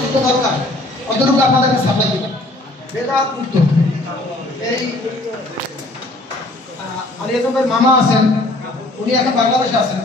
যতটুকু দরকার অতটুকু আপনাদেরকে সাপ্লাই দিব। বেদাত মুক্ত এই আলিয়াজমের মামা আছেন, উনি এখন বাংলাদেশে আছেন,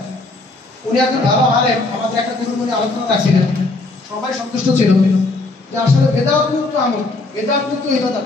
উনি একজন ভালো আলেম। আমাদের একটা গুরুমণি আলোচনা রাখছিলেন, সবাই সন্তুষ্ট ছিল যে আসলে বেদাত মুক্ত আমল, বেদাত মুক্ত ইবাদত।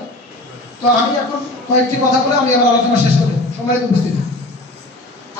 তো আমি এখন কয়েকটি কথা বলে আমি আমার আলোচনা শেষ করব। সম্মানিত উপস্থিতি,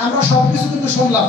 আমরা সবকিছু কিন্তু শুনলাম,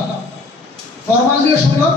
ফরমাল দিয়ে শুনলাম,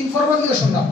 ইনফরমাল দিয়ে শুনলাম।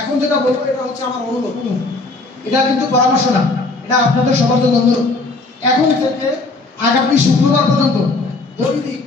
এখন যেটা বলবো এটা হচ্ছে আমার অনুরোধ, এটা কিন্তু পরামর্শ না, এটা আপনাদের সবার জন্য অনুরোধ। এখন থেকে আগামী শুক্রবার পর্যন্ত দৈনিক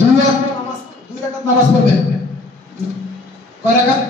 2 রাকাত নামাজ পড়বেন। কয় রাকাত?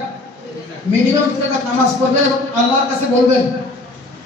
মিনিমাম 2 রাকাত নামাজ পড়বেন এবং আল্লাহর কাছে বলবেন,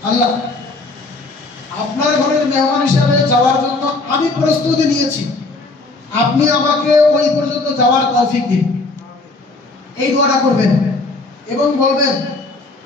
আল্লাহ আপনার ঘরের মেহমান হিসাবে যাওয়ার জন্য আমি প্রস্তুতি নিয়েছি, আপনি আমাকে ওই পর্যন্ত যাওয়ার তৌফিক দিন। এই দোয়াটা করবেন এবং বলবেন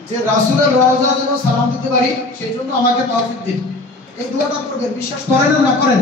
যে রাসূলের রওজা যেন সালাম দিতে পারি, সেই জন্য আমাকে তৌফিক দিন। এই দোয়াটা করবেন। বিশ্বাস করেন না করেন,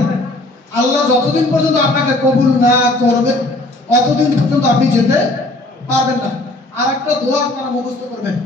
আল্লাহ যতদিন পর্যন্ত আপনাকে কবুল না করবেন অতদিন পর্যন্ত আপনি যেতে পারবেন না। আর একটা দোয়া আপনারা মুখস্থ করবেন,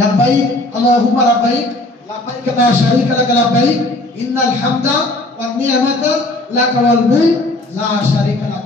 লাব্বাইক আল্লাহুম্মা লাব্বাইক লাব্বাইক লা শারীকা লাক লাব্বাইক ইন্নাল হামদা ওয়ান নি'মাতা লাকা ওয়াল মুলক লা শারীকা লাক।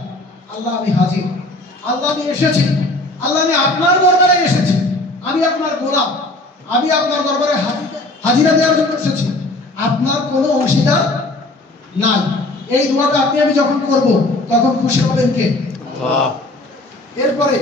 আল্লাহ আমি হাজির, আল্লাহ আমি এসেছি, আল্লাহ আমি আপনার দরবারে এসেছি, আমি আপনার গোলাম, আমি আপনার দরবারে হাজিরা দেওয়ার জন্য এসেছি, আপনার কোনো অংশীদার নাই। এই দোয়াটা আপনি আমি যখন করব তখন খুশি হবেন কে? আল্লাহ। এরপরে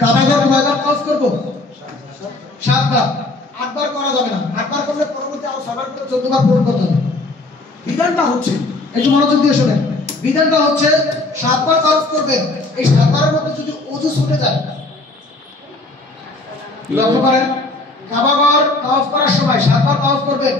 কাবাঘর কয়বার কাজ করব? 7 বার। 8 বার করা যাবে না, 8 বার করলে পরবর্তী আরো 7 বার করে 14 বার পূরণ করতে হবে। বিধানটা হচ্ছে, একটু মনোযোগ দিয়ে শুনেন, বিধানটা হচ্ছে 7 বার কাজ করবেন। এই 7 বারের মধ্যে যদি ওযু ছুটে যায়, লক্ষ্য করেন, কাবাঘর তাওয়াফ করার সময় 7 বার তাওয়াফ করবেন,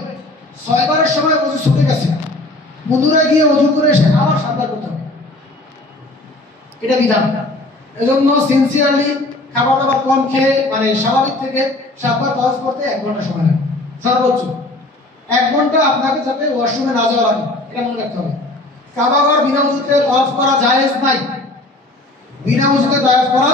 6 বারের সময় ওযু ছুটে গেছে, পুনরায় গিয়ে ওযু করে এসে আবার 7 বার করতে হবে। এটা বিধান। এজন্য সিনসিয়ারলি খাবার দাবার কম খেয়ে, মানে স্বাভাবিক থেকে 7 বার তাওয়াফ করতে 1 ঘন্টা সময় লাগে সর্বোচ্চ। 1 ঘন্টা আপনাকে যাতে ওয়াশরুমে না যাওয়া লাগে, এটা মনে রাখতে হবে। কাবাঘর বিনা ওযুতে তাওয়াফ করা জায়েজ নাই, বিনা ওযুতে তাওয়াফ করা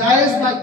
জায়েজ নাই।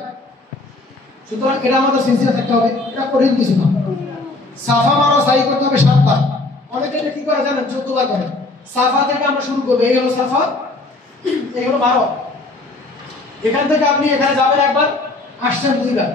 সুতরাং এটা আমাদের সিনসিয়ার থাকতে হবে, এটা কঠিন কিছু না। সাফা মারা সাই করতে হবে 7 বার। অনেকে এটা কি করে জানেন? 14 বার করে। সাফা থেকে আমরা শুরু করব, এই হলো সাফা, এই হলো মারওয়া। এখান থেকে আপনি এখানে যাবেন একবার, আসছেন 2 বার,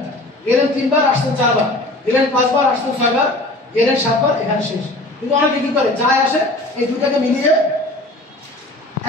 গেলেন 3 বার, আসছেন 4 বার, গেলেন 5 বার, আসছেন 6 বার, গেলেন 7 বার, এখানে শেষ। কিন্তু অনেকে কি করে যায় আসে এই দুটাকে মিলিয়ে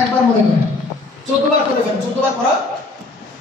একবার মনে করে 14 বার করে ফেলেন। 14 বার করা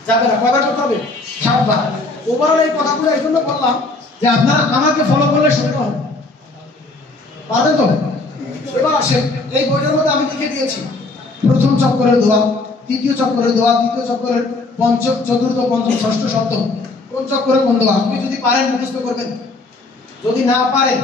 যাবে না। কয়বার করতে হবে? 7 বার। ওভারঅল এই কথাগুলো এই জন্য বললাম যে আপনারা আমাকে ফলো করলে সুবিধা হবে, পারবেন তো? এবার আসেন, এই বইটার মধ্যে আমি লিখে দিয়েছি প্রথম চক্করের দোয়া, দ্বিতীয় চক্করের দোয়া, তৃতীয় চক্করের পঞ্চম, চতুর্থ, পঞ্চম, ষষ্ঠ, সপ্তম, কোন চক্করে কোন দোয়া। আপনি যদি পারেন মুখস্থ করবেন, যদি না পারেন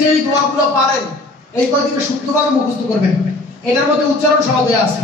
যেই দোয়াগুলো পারেন এই কয়দিকে শুদ্ধভাবে মুখস্থ করবেন। এটার মধ্যে উচ্চারণ সহ দেয়া আছে।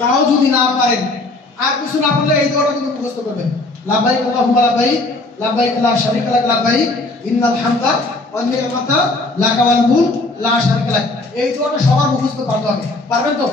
তাও যদি না পারেন, আর কিছু না পারলে এই দোয়াটা কিন্তু মুখস্থ করবেন। লাব্বাইক আল্লাহুম্মা লাব্বাইক লাব্বাইক লা শারীকা লাক লাব্বাইক ইন্নাল হামদা ওয়ান নি'মাতা লাকা ওয়াল মুলক লা শারীকা লাক। এই দোয়াটা সবার মুখস্থ করতে হবে, পারবেন তো?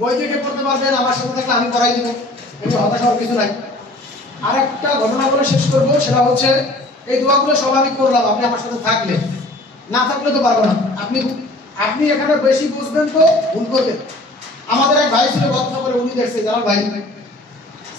বই থেকে পড়তে পারবেন, আমার সাথে থাকলে আমি করাই দিব, এটা হতাশ হওয়ার কিছু নাই। আরেকটা ঘটনা বলে শেষ করব, সেটা হচ্ছে এই দোয়াগুলো সব আমি করলাম, আপনি আমার সাথে থাকলে, না থাকলে তো পারবো না। আপনি এখানে বেশি বুঝবেন তো ভুল করবেন। আমাদের এক ভাই ছিল গল্প করে, উনি দেখছে যারা ভাই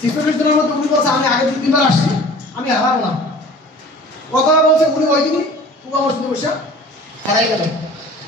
সিস্টেমের জন্য মধ্যে উনি বলছে আমি আগে 2-3 বার আসছি, আমি হারাবো না। কথা বলছে উনি ওই দিনই কুবা মসজিদে বসে হারাই গেল।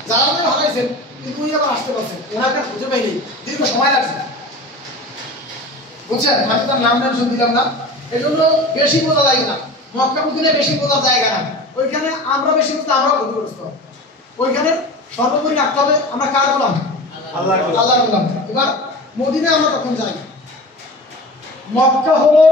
যারা হারাইছেন কিন্তু উনি আবার আসতে পারছেন, ওনাকে খুঁজে পাইনি, দীর্ঘ সময় লাগছে। বুঝছেন? আমি তার নাম দিলাম না, এই জন্য বেশি বোঝা যায় না। মক্কা মদিনে বেশি বোঝার জায়গা না, ওইখানে আমরা বেশি বুঝতে আমরাও ক্ষতিগ্রস্ত। ওইখানে সর্বোপরি রাখতে হবে আমরা কার গোলাম? আল্লাহর গোলাম। এবার মদিনা আমরা কখন যাই? মক্কা হলো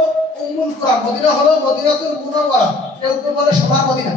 উম্মুল কুরা, মদিনা হলো মদিনাতুল মুনাওয়ারা, কেউ কেউ বলে সোনার মদিনা।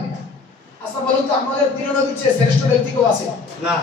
আচ্ছা বলুন তো আমাদের প্রিয় নবীর চেয়ে শ্রেষ্ঠ ব্যক্তি কেউ আছে? না।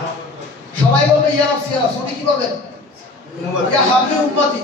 সবাই বলবে ইয়া নাফসি ইয়া রাসূল, কি বলবে? ইয়া হাবলি উম্মতি,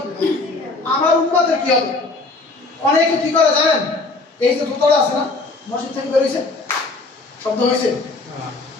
আমার উম্মতের কি হবে? অনেকে কি করে জানেন? এই যে দোতলা আছে না, মসজিদ থেকে বের হইছে, শব্দ হইছে,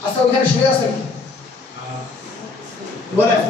আচ্ছা ওখানে শুয়ে আছেন, বলেন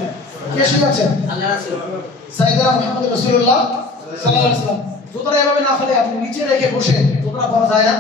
কে শুয়ে আছেন? আল্লাহ রাসূল সাইয়েদনা মুহাম্মদ রাসূলুল্লাহ সাল্লাল্লাহু আলাইহি ওয়াসাল্লাম জুতাটা এভাবে না ফেলে আপনি নিচে রেখে বসে জুতাটা পরা যায় না।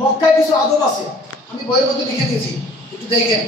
মক্কায় কিছু আদব আছে, আমি বইয়ের মধ্যে লিখে দিয়েছি, একটু দেখেন।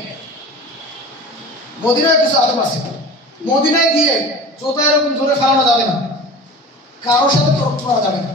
মদিনায় কিছু আদব আছে। মদিনায় গিয়ে জুতা এরকম জোরে ফেলানো যাবে না, কারোর সাথে তর্ক করা যাবে না।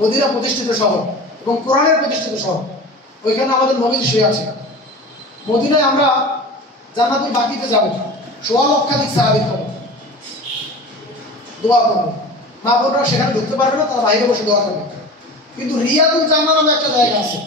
মদিনা প্রতিষ্ঠিত শহর এবং কোরআনের প্রতিষ্ঠিত শহর, ওইখানে আমাদের নবী শুয়ে আছে। মদিনায় আমরা জান্নাতুল বাকিতে যাব, ১৬ লক্ষাধিক সাহাবী পাবো, দোয়া করবো। মা বোনরা সেখানে ঢুকতে পারবে না, তারা বাইরে বসে দোয়া করবে। কিন্তু রিয়াদুল জান্নাহ নামে একটা জায়গা আছে,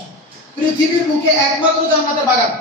পৃথিবীর বুকে একমাত্র জান্নাতের বাগান।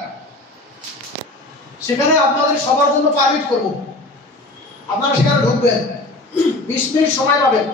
সেখানে আপনাদের সবার জন্য পারমিট করব, আপনারা সেখানে ঢুকবেন, 20 মিনিট সময় পাবেন।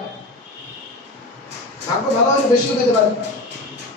ভাগ্য ভালো হলে বেশিও পেতে পারেন।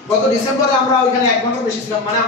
গত ডিসেম্বরে আমরা ওইখানে 1 ঘন্টা বেশি ছিলাম, মানে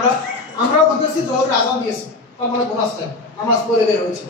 আমরাও বুঝতেছি জোহরের আযান দিয়েছে, তার মানে বোনাস টাইম, নামাজ পড়ে বের হয়েছে।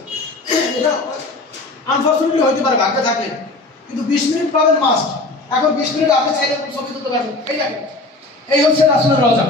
এটা আনফরচুনেটলি হইতে পারে ভাগ্যে থাকলে, কিন্তু 20 মিনিট পাবেন মাস্ট। এখন 20 মিনিট আপনি চাইলে ছবি তুলতে পারবেন। এই দেখেন, এই হচ্ছে রাসূলের রওজা।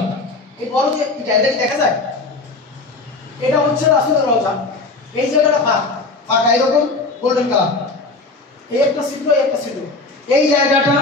এই বড় যে এটা দেখা যায়, এটা হচ্ছে রাসূলের রওজা। এই জায়গাটা ফাঁকা এরকম গোল্ডেন কালার, এই একটা ছিদ্র, এই একটা ছিদ্র। এই জায়গাটা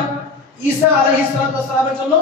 ঈসা আলাইহিস সালামের জন্য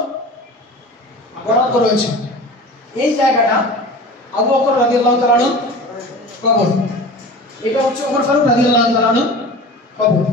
বরাদ্দ রয়েছে। এই জায়গাটা আবু বকর রাদিয়াল্লাহু তাআলা আনহু কবর, এটা হচ্ছে ওমর ফারুক রাদিয়াল্লাহু তাআলা আনহু কবর।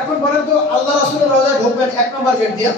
এখন বলেন তো, আল্লাহ রাসূলের রওজায় ঢুকবেন 1 নম্বর গেট দিয়ে,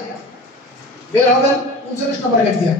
বের হবেন 39 নম্বর গেট দিয়ে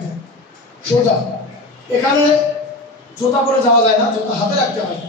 সোজা। এখানে জুতা পরে যাওয়া যায় না, জুতা হাতে রাখতে হয়।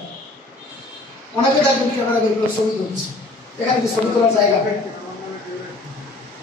অনেকে দেখবেন ক্যামেরা বের করে ছবি তুলছে, এখানে কি ছবি তোলার জায়গা?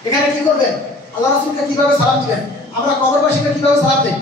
এখানে কি করবেন? আল্লাহ রাসূলকে কিভাবে সালাম দিবেন? আমরা কবরবাসীকে কিভাবে সালাম দেই?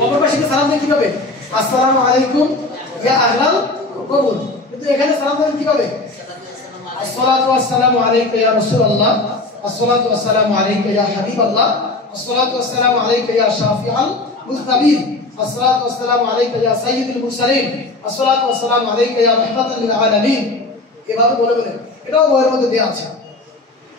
কবরবাসীকে সালাম দেই কিভাবে? আসসালামু আলাইকুম ইয়া আহলাল কবর। কিন্তু এখানে সালাম দেন কিভাবে? আসসালাতু ওয়াসসালামু আলাইকা ইয়া রাসূলুল্লাহ, আসসালাতু ওয়াসসালামু আলাইকা ইয়া হাবিবাল্লাহ, আসসালাতু ওয়াসসালামু আলাইকা ইয়া শাফিআল মুজতাবিন, আসসালাতু ওয়াসসালামু আলাইকা ইয়া সাইয়্যিদুল মুরসালিন, আসসালাতু ওয়াসসালামু আলাইকা ইয়া রাহমাতাল লিল আলামিন। এভাবে বলে বলে, এটাও বইয়ের মধ্যে দেওয়া আছে।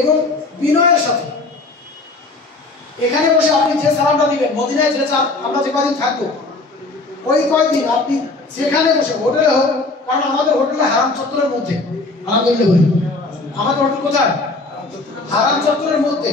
এবং বিনয়ের সাথে এখানে বসে আপনি যে সালামটা দিবেন, মদিনায় যে আমরা যে কয়দিন থাকবো, ওই কয়দিন আপনি যেখানে বসে, হোটেলে হোক, কারণ আমাদের হোটেলে হারাম চত্বরের মধ্যে, আলহামদুলিল্লাহ বলি, আমাদের হোটেল কোথায়? হারাম চত্বরের মধ্যে,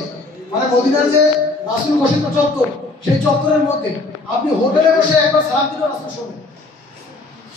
মানে মদিনার যে রাসূল ঘোষিত চত্বর, সেই চত্বরের মধ্যে আপনি হোটেলে বসে একবার সালাম দিবেন, রাসূল শুনবেন,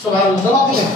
সুবহানাল্লাহ, জবাব দিবেন।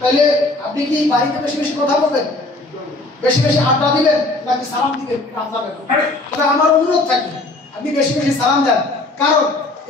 তাহলে আপনি কি বাড়িতে বেশি বেশি কথা বলবেন, বেশি বেশি আড্ডা দিবেন, নাকি সালাম দিবেন? তবে আমার অনুরোধ থাকবে আপনি বেশি বেশি সালাম দেন, কারণ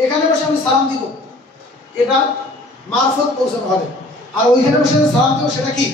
এখানে বসে আমি সালাম দিব, এটা মারফত পৌঁছানো হবে। আর ওইখানে বসে সালাম দিব, সেটা কি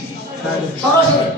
সরাসরি।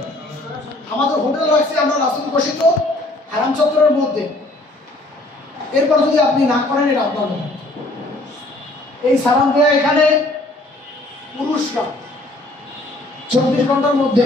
আমাদের হোটেল রাখছি আমরা রাসূল ঘোষিত হারাম চত্বরের মধ্যে, এরপর যদি আপনি না করেন, এটা আপনার ব্যাপার। এই সালাম দেওয়া এখানে পুরুষরা 24 ঘন্টার মধ্যে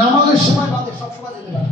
নামাজের সময় বাদে সব সময় যেতে পারে।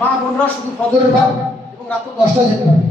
মা বোনরা শুধু ফজরের পর এবং রাত 10টায় যেতে পারে।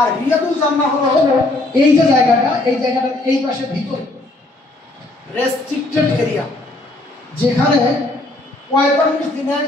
আর রিয়াদুল জান্নাহ হলো এই যে জায়গাটা, এই জায়গাটার এই পাশে ভিতরে রেস্ট্রিক্টেড এরিয়া, যেখানে 45 দিনে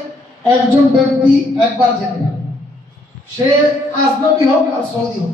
একজন ব্যক্তি একবার যেতে পারে। সে আজনবী হোক আর সৌদি হোক।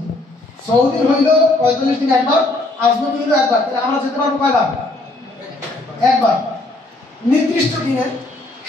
সৌদি হইল 45 দিন একবার, আজনবী হইল একবার। তাহলে আমরা যেতে পারবো কয়বার? একবার। নির্দিষ্ট দিনে।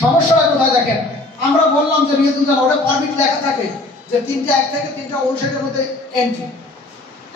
সমস্যাটা কোথায় দেখেন, আমরা বললাম যে রিয়াদুল জান্নাহ, ওটা পারমিট লেখা থাকে যে 3টা 1 থেকে 3টা 59-এর মধ্যে এন্ট্রি।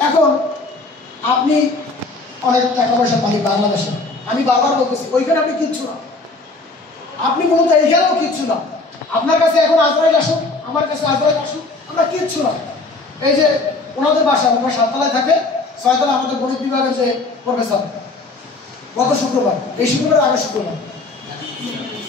এখন আপনি অনেক টাকা পয়সার মালিক বাংলাদেশে, আমি বারবার বলতেছি, ওইখানে আপনি কিচ্ছু না। আপনি বলতে এইখানেও কিচ্ছু না। আপনার কাছে এখন আজরাইল আসুক, আমার কাছে আজরাইল আসুক, আমরা কিচ্ছু না। এই যে ওনাদের বাসা, ওনার 7 তলায় থাকে, 6 তলায় আমাদের গণিত বিভাগের যে প্রফেসর, গত শুক্রবার, এই শুক্রবার আগের শুক্রবার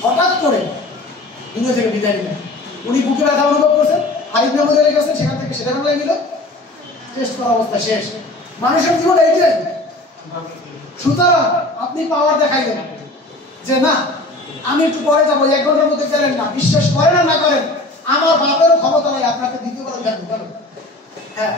হঠাৎ করে দুনিয়া থেকে বিদায় নিলেন। উনি বুকে ব্যথা অনুভব করছেন, আরিফ মেমোরিয়ালে গেছেন, সেখান থেকে সেটা বাংলায় নিল, টেস্ট করা অবস্থা শেষ। মানুষের জীবন এইটাই। সুতরাং আপনি পাওয়ার দেখাইলেন যে না, আমি একটু পরে যাবো, 1 ঘন্টার মধ্যে গেলেন না, বিশ্বাস করেন আর না করেন, আমার বাপেরও ক্ষমতা নাই আপনাকে দ্বিতীয়বার দেখবো। কেন? হ্যাঁ,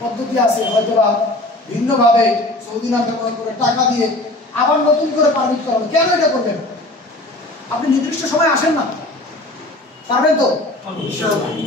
পদ্ধতি আছে, হয়তো বা ভিন্নভাবে সৌদি নাম ব্যবহার করে টাকা দিয়ে আবার নতুন করে পারমিট করাবেন। কেন এটা করবেন? আপনি নির্দিষ্ট সময় আসেন না, পারবেন তো?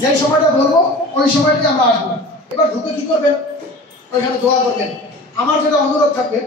যে সময়টা বলবো ওই সময়টাই আমরা আসবো। এবার ঢুকে কি করবেন? ওইখানে দোয়া করবেন। আমার যেটা অনুরোধ থাকবে,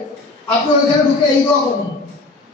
আপনি ওইখানে ঢুকে এই দোয়া করবেন,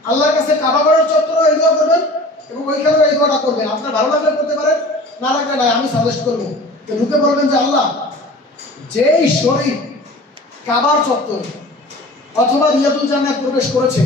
আল্লাহর কাছে কাবা ঘরের চত্বরে এই দোয়া করবেন এবং ওইখানেও এই দোয়াটা করবেন। আপনার ভালো লাগলে করতে পারেন, না লাগলে নাই, আমি সাজেস্ট করবো যে ঢুকে বলবেন যে আল্লাহ, যেই শরীর কাবার চত্বরে অথবা রিয়াদুল জান্নাত প্রবেশ করেছে,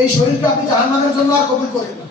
এই শরীরকে আপনি জাহান্নামের জন্য আর কবুল করেন না।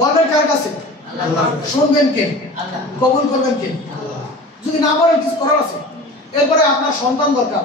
বলবেন কার কাছে? আল্লাহ। শুনবেন কে? আল্লাহ। কবুল করবেন কে? আল্লাহ। যদি না বলেন কিছু করার আছে। এরপরে আপনার সন্তান দরকার,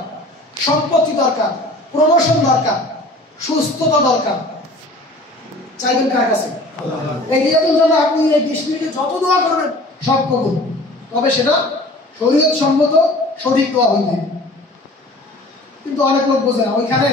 সম্পত্তি দরকার, প্রমোশন দরকার, সুস্থতা দরকার, চাইবেন কার কাছে? আল্লাহ। এই রিয়াদুল জান্নাত আপনি এই 20 মিনিটে যত দোয়া করবেন সব কবুল, তবে সেটা শরীয়ত সম্মত সঠিক দোয়া হইবে। কিন্তু অনেক লোক বোঝে না, ওইখানে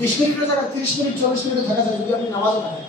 20 মিনিটের জায়গায় 30 মিনিট 40 মিনিট থাকা যায় যদি আপনি নামাজও থাকেন।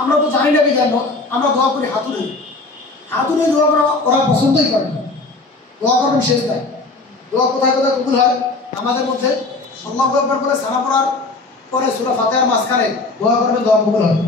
আমরা তো জানি না কি জানো, আমরা দোয়া করি হাতুড়ি, হাতুড়ি দোয়া করা ওরা পছন্দই করে না। দোয়া করবেন শেষ দেয়। দোয়া কোথায় কোথায় কবুল হয়? আমাদের মধ্যে আল্লাহু আকবার বলে সানা পড়ার পরে সূরা ফাতিহার মাঝখানে দোয়া করবেন, দোয়া কবুল হবে।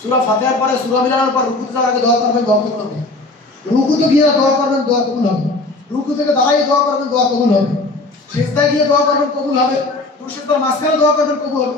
সূরা ফাতিহার পরে সূরা মিলানোর পর রুকুতে যাওয়ার আগে দোয়া করবেন, দোয়া কবুল হবে। রুকুতে গিয়ে দোয়া করবেন, দোয়া কবুল হবে। রুকু থেকে দাঁড়িয়ে দোয়া করবেন, দোয়া কবুল হবে। সিজদায় গিয়ে দোয়া করবেন, কবুল হবে। দুরুদের মাঝখানে দোয়া করবেন,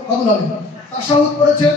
কবুল হবে। তাশাহুদ করেছেন,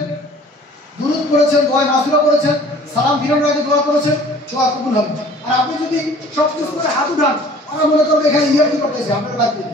দুরুদ করেছেন, দোয়া মাসুরা করেছেন, সালাম ফিরানোর আগে দোয়া করেছেন, দোয়া কবুল হবে। আর আপনি যদি সব কিছু করে হাত উঠান, আমরা মনে করবো এখানে ইয়ার কি করতেছে, আপনার বাদ দিয়ে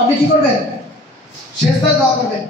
আপনি কি করবেন? শেষদায় দোয়া করবেন।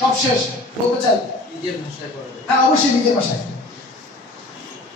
সব শেষ বলতে চাই নিজের ভাষায় করবেন। হ্যাঁ, অবশ্যই নিজের ভাষায়।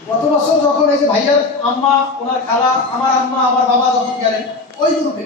গত বছর যখন এই যে ভাইয়ার আম্মা, ওনার খালা, আমার আম্মা, আমার বাবা যখন গেলেন ওই গ্রুপে,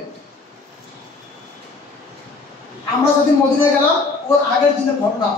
আমরা যদি মদিনায় গেলাম, ওর আগের দিনের ঘটনা,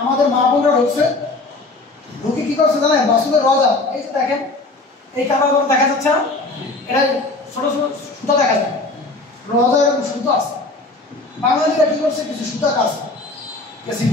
আমাদের মা বোনরা ঢুকছে, ঢুকে কি করছে জানেন? রাসূলের রওজা, এই যে দেখেন, এই কাবাঘর দেখা যাচ্ছে না, এটা ছোট ছোট সুতা দেখা যায়, রওজা এরকম সুতা আছে। বাঙালিরা কি করছে? কিছু সুতা কাটছে, কেসি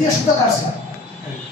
দিয়ে সুতা কাটছে,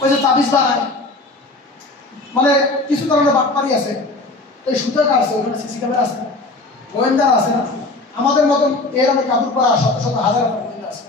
ওই যে তাবিজ বানায়, মানে কিছু কারণে বাটপারি আছে, এই সুতা কাটছে। ওখানে সিসি ক্যামেরা আছে, গোয়েন্দারা আছে না আমাদের মতন, এর আমি কাপড় পরা শত শত হাজার গোয়েন্দা আছে।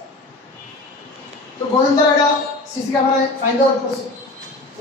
তো গোয়েন্দারা এটা সিসি ক্যামেরায় ফাইন্ড আউট করছে,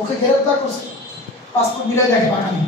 ওকে গ্রেফতার করছে, পাসপোর্ট মিলাই দেখে বাঙালি।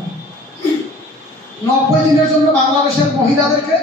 90 দিনের জন্য বাংলাদেশের মহিলাদেরকে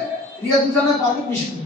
রিয়াদুল জান্নাত পারমিট নিষিদ্ধ।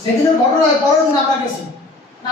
সেদিনের ঘটনায় পরের দিন আমরা গেছি,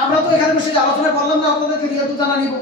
আমরা তো এখানে বসে আলোচনা করলাম না আপনাদেরকে রিয়াদুল জান্নাত নিব,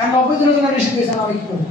আর 90 দিনের জন্য নিষিদ্ধ হয়েছে। আমি কি করবো?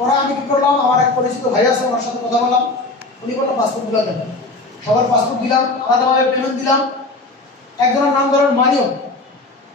ওরা আমি কি করলাম, আমার এক পরিচিত ভাই আছে, ওনার সাথে কথা বললাম, উনি বললাম পাসপোর্ট গুলো দেন। সবার পাসপোর্ট দিলাম, আলাদাভাবে পেমেন্ট দিলাম। একজনের নাম ধরেন মারিয়ম,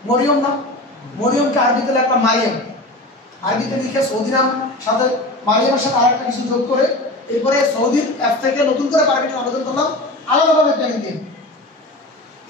মরিয়ম না, মরিয়মকে আরবিতে লিখলাম মারিয়াম, আরবিতে লিখে সৌদি নাম সাথে মারিয়ামের সাথে আরেকটা কিছু যোগ করে, এরপরে সৌদির অ্যাপ থেকে নতুন করে পারমিটের আবেদন করলাম, আলাদাভাবে পেমেন্ট দিয়ে।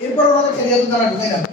এরপর ওনাদেরকে রিয়াদুল জান্নাত ঢুকে গেল।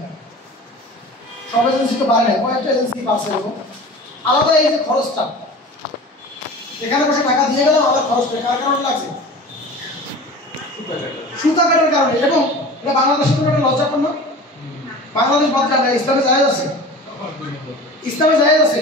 সব এজেন্সি তো পারে না, কয়েকটা এজেন্সি পাচ্ছে এরকম আলাদা। এই যে খরচটা, এখানে বসে টাকা দিয়ে গেলাম, আলাদা খরচটা কার কারণে লাগছে? সুতা কাটার কারণে। এবং এটা বাংলাদেশের কোনো একটা লজ্জাপন্ন, বাংলাদেশ বাদ দেন, ইসলামে জায়েজ আছে, ইসলামে জায়েজ আছে।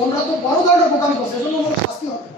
ওনারা তো বড় ধরনের বোকামি করছে, এজন্য ওনার শাস্তি হবে।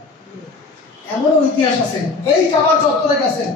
এমনও ইতিহাস আছে, এই কাবার চত্বরে গেছেন,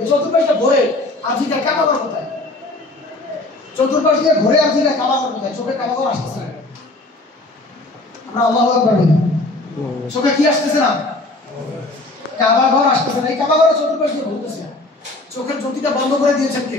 এই চতুর্পাশটা ঘুরে আর জিজ্ঞাসা কাবাঘর কোথায়, চতুর্পাশ দিয়ে ঘুরে আর জিজ্ঞাসা কাবাঘর কোথায়, চোখে কাবাঘর আসতেছে না। আমরা আল্লাহু আকবার বলি, চোখে কি আসতেছে না? কাবাঘর আসতেছে না। এই কাবাঘরের চতুর্পাশ দিয়ে ঘুরতেছে, চোখের জ্যোতিটা বন্ধ করে দিয়েছেন কে?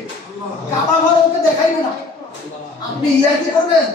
কাবাঘর ওকে দেখাইবে না। আপনি ইয়ার্কি করবেন,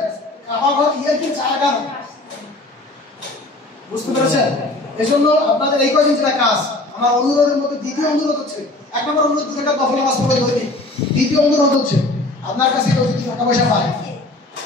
কাবাঘর ইয়ার্কির জায়গা না। বুঝতে পেরেছেন? এজন্য আপনাদের এই কয়দিন যেটা কাজ, আমার অনুরোধের মধ্যে দ্বিতীয় অনুরোধ হচ্ছে, এক নম্বর অনুরোধ দুটো দফল নামাজ পড়ে ধরি, দ্বিতীয় অনুরোধ হচ্ছে আপনার কাছে কেউ যদি টাকা পয়সা পায়,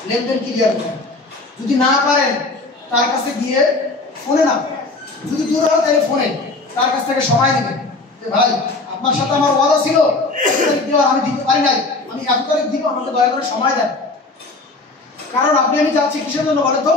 লেনদেন ক্লিয়ার করেন। যদি না পারেন তার কাছে গিয়ে ফোনে, না যদি দূর হয় তাহলে ফোনে তার কাছ থেকে সময় নেবেন যে ভাই আপনার সাথে আমার ওয়াদা ছিল, আমি দিতে পারি নাই, আমি এত তারিখ দিব, আমাকে দয়া করে সময় দেন। কারণ আপনি আমি যাচ্ছি কিসের জন্য বলে তো?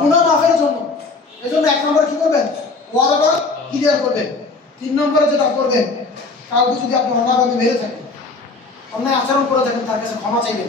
গুনাহ মাফের জন্য। এজন্য এক নম্বর কি করবেন? ওয়াদাটা ক্লিয়ার করবেন। 3 নম্বরে যেটা করবেন, কাউকে যদি আপনি অন্যায়ভাবে মেরে থাকেন, অন্যায় আচরণ করে থাকেন, তার কাছে ক্ষমা চাইবেন,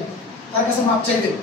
তার কাছে মাপ চাইবেন।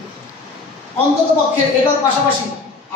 অন্তত পক্ষে এটার পাশাপাশি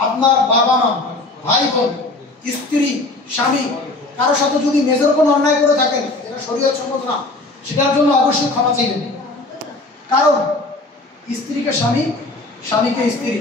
আপনার বাবা মা, ভাই বোন, স্ত্রী, স্বামী কারোর সাথে যদি মেজর কোনো অন্যায় করে থাকেন, যেটা শরীয়ত সম্মত না, সেটার জন্য অবশ্যই ক্ষমা চাইবেন। কারণ স্ত্রীকে স্বামী, স্বামীকে স্ত্রী,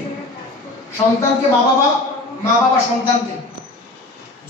সন্তানকে মা বাবা, মা বাবা সন্তানকে।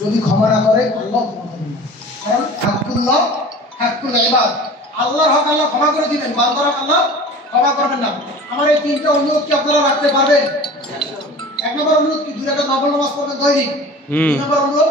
যদি ক্ষমা না করে আল্লাহ ক্ষমা করবেন না। কারণ হাক্কুল্লাহ হাক্কুল ইবাদ, আল্লাহর হক আল্লাহ ক্ষমা করে দিবেন, বান্দার হক আল্লাহ ক্ষমা করবেন না। আমার এই তিনটা অনুরোধ কি আপনারা রাখতে পারবেন? এক নম্বর অনুরোধ কি 2 রাকাত নফল নামাজ পড়বেন দৈনিক। 2 নম্বর অনুরোধ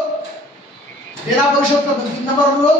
দেনা পরিশোধ করবেন। 3 নম্বর অনুরোধ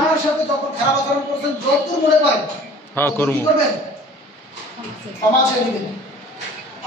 তার সাথে যখন খারাপ আচরণ করছেন যতদূর মনে পারেন কি করবেন? ক্ষমা চেয়ে নেবেন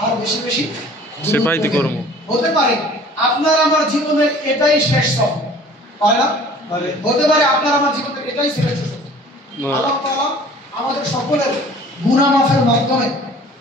আর বেশি বেশি সেটাইতে করব। হতে পারে আপনার আমার জীবনের এটাই শেষ সব, পারে না? হতে পারে আপনার আমার জীবনের এটাই শেষ সব। আল্লাহ তাআলা আমাদের সকলের গুনাহ মাফের মাধ্যমে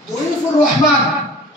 দরিফুর রহমান,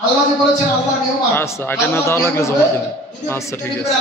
আল্লাহ যে বলেছেন আল্লাহর নিয়ম। আচ্ছা, আগে না দাও লাগলে জমা দিন। আচ্ছা ঠিক আছে,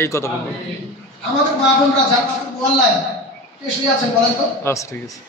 এই কথা বলবো। আমাদের মা বোনরা জান্নাতুল মুআল্লায় কে শুয়ে আছেন বলেন তো? আচ্ছা ঠিক আছে।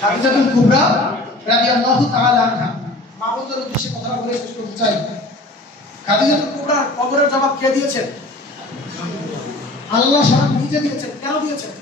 খাদিজাতুল কুবরা রাদিয়াল্লাহু তাআলা আনহা, মা বোনদের উদ্দেশ্যে কথা বলে শেষ করতে চাই। খাদিজাতুল কুবরার কবরের জবাব কে দিয়েছেন? আল্লাহ স্বয়ং নিজে দিয়েছেন। কেন দিয়েছেন?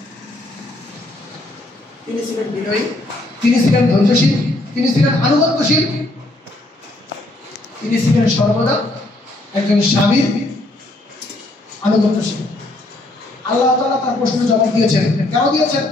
তিনি ছিলেন বিনয়ী, তিনি ছিলেন ধৈর্যশীল, তিনি ছিলেন আনুগত্যশীল, তিনি ছিলেন সর্বদা একজন স্বামীর আনুগত্যশীল। আল্লাহ তাআলা তার প্রশ্নের জবাব দিয়েছেন। কেন দিয়েছেন?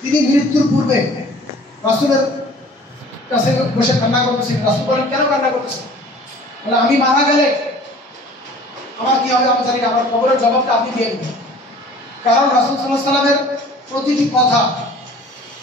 তিনি মৃত্যুর পূর্বে রাসূলের কাছে বসে কান্না করতেছেন। রাসূল বলেন, কেন কান্না করতেছেন? বলে, আমি মারা গেলে আমার কি হবে আমি জানি না, আমার কবরের জবাবটা আপনি দিয়ে দিবেন। কারণ রাসূল সাল্লাল্লাহু আলাইহি সাল্লামের প্রতিটি কথা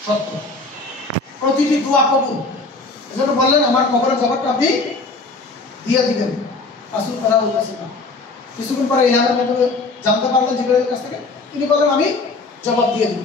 সত্য, প্রতিটি দোয়া কবুল। এজন্য বললেন আমার কবরের জবাবটা আপনি দিয়ে দিবেন। রাসূল কথা বলতেছেন না। কিছুক্ষণ পরে ইলহামের মাধ্যমে জানতে পারলেন জিবরাইলের কাছ থেকে, তিনি বললেন আমি জবাব দিয়ে দিব।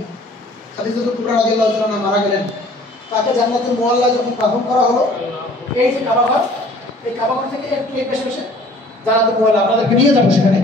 খাদিজাতুল কুবরা রাদিয়াল্লাহু তাআলা মারা গেলেন। তাকে জান্নাতুল মুআল্লা যখন দাফন করা হলো, এই যে কাবাঘর, এই কাবাঘর থেকে একটু এই পাশে বসে জান্নাতুল মুআল্লা আপনাদেরকে নিয়ে যাবো সেখানে,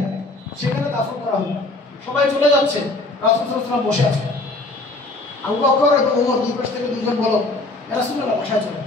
সেখানে দাফন করা হলো। সবাই চলে যাচ্ছে, রাসূল সাল্লাল্লাহু আলাইহি ওয়াসাল্লাম বসে আছেন। আবু বকর এবং ওমর দুই পাশ থেকে দুজন বলল, ইয়া রাসূলুল্লাহ বাসায় চলো।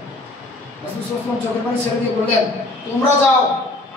রাসূল সাল্লাল্লাহু আলাইহি ওয়াসাল্লাম চোখের পানি ছেড়ে দিয়ে বললেন, তোমরা যাও,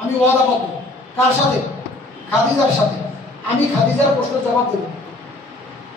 আমি ওয়াদাবদ্ধ। কার সাথে? খাদিজার সাথে। আমি খাদিজার প্রশ্নের জবাব দেব।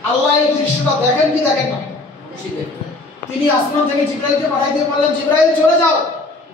আল্লাহ এই দৃশ্যটা দেখেন কি দেখেন না? তিনি আসমান থেকে জিবরাইলকে পাঠিয়ে দিয়ে বললেন, জিবরাইল চলে যাও,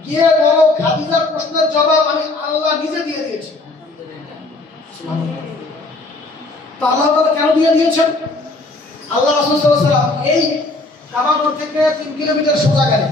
গিয়ে বলো খাদিজার প্রশ্নের জবাব আমি আল্লাহ নিজে দিয়ে দিয়েছি। সুবহানাল্লাহ। তো আল্লাহ তাআলা কেন দিয়ে দিয়েছেন? আল্লাহ রাসূল সাল্লাল্লাহু আলাইহি ওয়াসাল্লাম এই কাবাঘর থেকে 3 কিলোমিটার সোজা গেলে,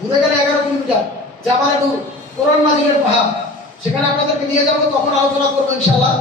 ঘুরে গেলে 11 কিলোমিটার, জাবালে নূর, কোরআন মাজিদের পাহাড়, সেখানে আপনাদেরকে নিয়ে যাবো, তখন আলোচনা করবো ইনশাআল্লাহ।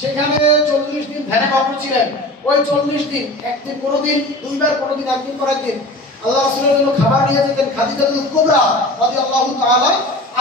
সেখানে 40 দিন ধ্যানে মগ্ন ছিলেন। ওই 40 দিন, একদিন কোনোদিন দুইবার, কোনোদিন একদিন পর একদিন আল্লাহ রাসূলের জন্য খাবার নিয়ে যেতেন খাদিজাতুল কুবরা রাদিয়াল্লাহু তাআলা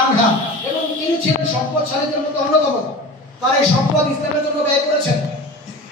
আনহা, এবং তিনি ছিলেন সম্পদশালীদের মধ্যে অন্যতম। তার এই সম্পদ ইসলামের জন্য ব্যয় করেছেন।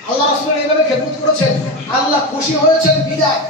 আল্লাহ রাসূলের এইভাবে খেদমত করেছেন, আল্লাহ খুশি হয়েছেন বিদায়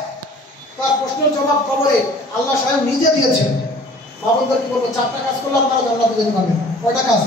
তার প্রশ্নের জবাব কবরে আল্লাহ স্বয়ং নিজে দিয়েছেন। বাবুদের কি বলবো, 4টা কাজ করলে আপনারা জান্নাতে যেতে পারবেন। কয়টা কাজ?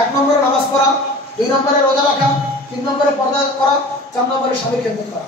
1 নম্বরে নামাজ পড়া, 2 নম্বরে রোজা রাখা, 3 নম্বরে পর্দা করা, 4 নম্বরে স্বামীর খেদমত করা।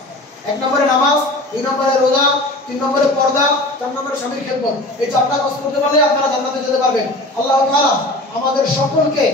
1 নম্বরে নামাজ, 2 নম্বরে রোজা, 3 নম্বরে পর্দা, 4 নম্বরে স্বামীর খেদমত। এই 4টা কাজ করতে পারলে আপনারা জান্নাতে যেতে পারবেন। আল্লাহ তাআলা আমাদের সকলকে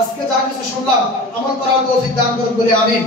আজকে যা কিছু শুনলাম আমল করার তৌফিক দান করুন বলে আমিন।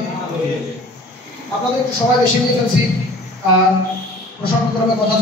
আপনাদের একটু সময় বেশি নিয়ে ফেলছি, প্রসঙ্গক্রমে কথা